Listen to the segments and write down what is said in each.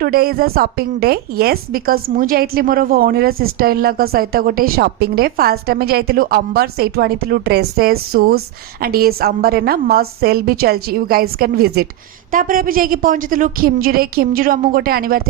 Today is a shopping day yes because मु जाइतली मोर भौणीर sister in law सहित गोटे shopping day fast आम जाइलु अंबर से आनी ड्रेसेस शूज एंड येस अंबर है ना मस्त सेल भी चलती यू गाइज कैन विजिट तापर आम जाइए पहुंची खिमजी रे खिमजी आम गोटे आनबार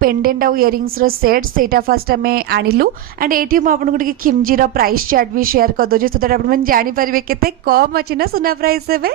पेंडेंट आउ इयरिंग्स सेट से फास्ट आम आणलु एंड ये मुझे खिमजी प्राइस चार्ट भी शेयर कर दूसरी सो दैट आप जानीपर के कम अच्छी ना सुना प्राइस ए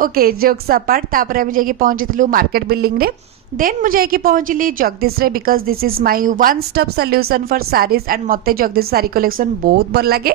ओके जोक्स अपार्ट तापर आम जाइए पहुंची मार्केट बिल्डिंग रे देन मुझे पहुंचली जगदीश रे because this is my one stop solution for saris and मते जगदीश सारी कलेक्शन बहुत भल लगे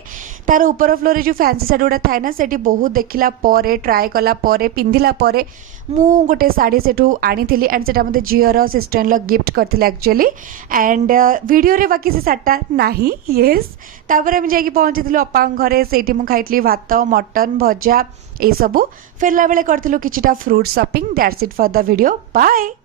तार ऊपर फ्लोर जो फैंसी साड़ी गुड़ा थाए ना सेठी बहुत देखला परे ट्राए कला परे पिंधिला परे मु गोटे साड़ी सेठू आनी थी एंड सेटा मते झीर सिस्टर इन लॉ गिफ्ट करथिले एक्चुअली एंड वीडियो रे बाकी से साटा नाही येस तापर हम जाई पहुंचीलु अप्पा घरे सेठी मु खाइतली भात मटन भजा ए सबु फेरला बेले करथिलु किछिटा fruit shopping that's it for the video bye.